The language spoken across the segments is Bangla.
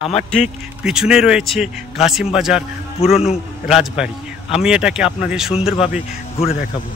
আমার ঠিক পিছনে রয়েছে কাশিমবাজার পুরনো রাজবাড়ি। আমি এটাকে আপনাদের সুন্দরভাবে ঘুরে দেখাবো।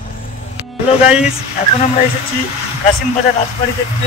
হ্যালো গাইস, এখন আমরা এসেছি কাশিমবাজার রাজবাড়ি দেখতে।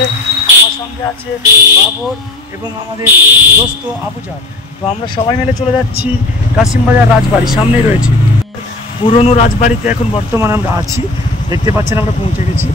আমার সঙ্গে আছে বাবর এবং আমাদের দোস্ত আবুজার। তো আমরা সবাই মিলে চলে যাচ্ছি কাশিমবাজার রাজবাড়ি। সামনেই রয়েছে পুরনো রাজবাড়িতে এখন বর্তমানে আমরা আছি। দেখতে পাচ্ছেন আমরা পৌঁছে গেছি।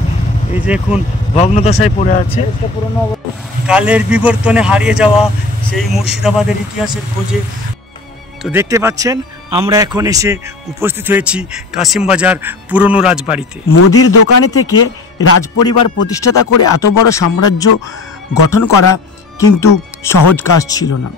এই যে এখন ভগ্নদশায় পড়ে আছে। পুরনো কালের বিবর্তনে হারিয়ে যাওয়া সেই মুর্শিদাবাদের ইতিহাসের খোঁজে। তো দেখতে পাচ্ছেন আমরা এখন এসে উপস্থিত হয়েছি কাশিমবাজার পুরনো রাজবাড়িতে। মুদির দোকানে থেকে রাজপরিবার প্রতিষ্ঠাতা করে এত বড় সাম্রাজ্য গঠন করা কিন্তু সহজ কাজ ছিল না।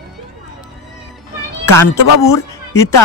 কান্তবাবুর পিতা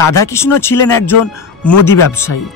রাধাকৃষ্ণ ছিলেন একজন মুদি ব্যবসায়ী।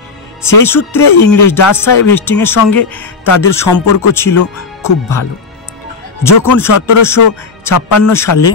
সেই সূত্রে ইংরেজ ডাচ সাহেব হেস্টিংয়ের সঙ্গে তাদের সম্পর্ক ছিল খুব ভালো। যখন 1756 সালে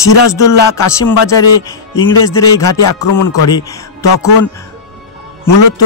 সিরাজদৌল্লা কাশিমবাজারে ইংরেজদের এই ঘাটে আক্রমণ করে, তখন মূলত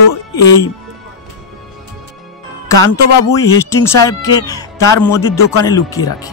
এই কান্তবাবুই হেস্টিং সাহেবকে তার মুদির দোকানে লুকিয়ে রাখে।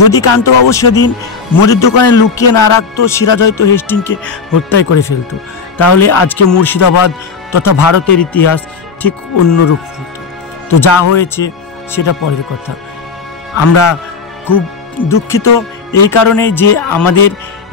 যদি কান্তবাবু সেদিন মুদির দোকানে লুকিয়ে না রাখতো, সিরাজ হয়তো হেস্টিংকে হত্যাই করে ফেলতো। তাহলে আজকে মুর্শিদাবাদ তথা ভারতের ইতিহাস ঠিক অন্যরূপ হতো। তো যা হয়েছে সেটা পরের কথা। আমরা খুব দুঃখিত এই কারণে যে আমাদের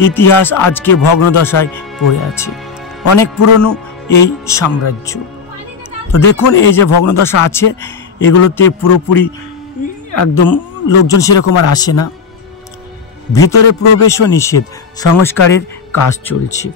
ইতিহাস আজকে ভগ্নদশায় পড়ে আছে। অনেক পুরনো এই সাম্রাজ্য। তো দেখুন এই যে ভগ্নদশা আছে, এগুলোতে পুরোপুরি একদম লোকজন সেরকম আর আসে না। ভিতরে প্রবেশও নিষেধ, সংস্কারের কাজ চলছে।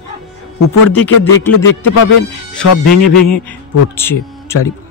উপর দিকে দেখলে দেখতে পাবেন সব ভেঙে ভেঙে পড়ছে চারিপাশ।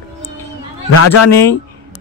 রাজা নেই,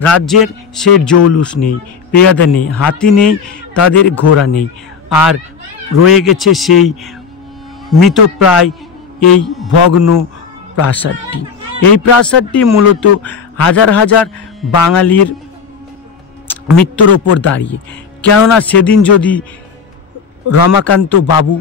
রাজ্যের সে জৌলুস নেই, পেয়াদা নেই, হাতি নেই, তাদের ঘোড়া নেই। আর রয়ে গেছে সেই মৃতপ্রায় এই ভগ্ন প্রাসাদটি। এই প্রাসাদটি মূলত হাজার হাজার বাঙালির মৃত্যুর ওপর দাঁড়িয়ে। কেননা সেদিন যদি রমাকান্ত বাবু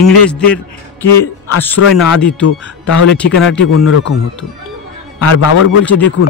ইংরেজদেরকে আশ্রয় না দিত, তাহলে ঠিকানা ঠিক অন্যরকম হতো। আর বাবর বলছে দেখুন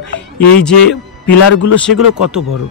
এই যে পিলারগুলো, সেগুলো কত বড়।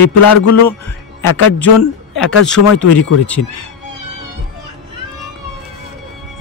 এই পিলারগুলো একজন এক সময় তৈরি করেছেন।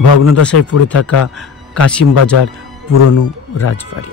ভগ্নদশায় পড়ে থাকা কাশিমবাজার পুরনো রাজবাড়ি।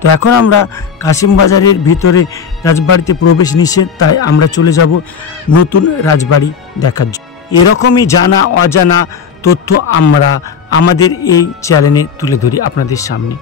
তো এখন আমরা কাশিমবাজারের ভিতরে রাজবাড়িতে প্রবেশ নিষেধ, তাই আমরা চলে যাব নতুন রাজবাড়ি দেখার জন্য। এরকমই জানা অজানা তথ্য আমরা আমাদের এই চ্যানেলে তুলে ধরি আপনাদের সামনে।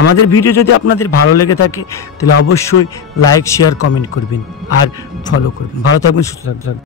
আমাদের ভিডিও যদি আপনাদের ভালো লেগে থাকে তাহলে অবশ্যই লাইক, শেয়ার, কমেন্ট করবেন আর ফলো করবেন। ভালো থাকবেন, সুস্থ থাকবেন।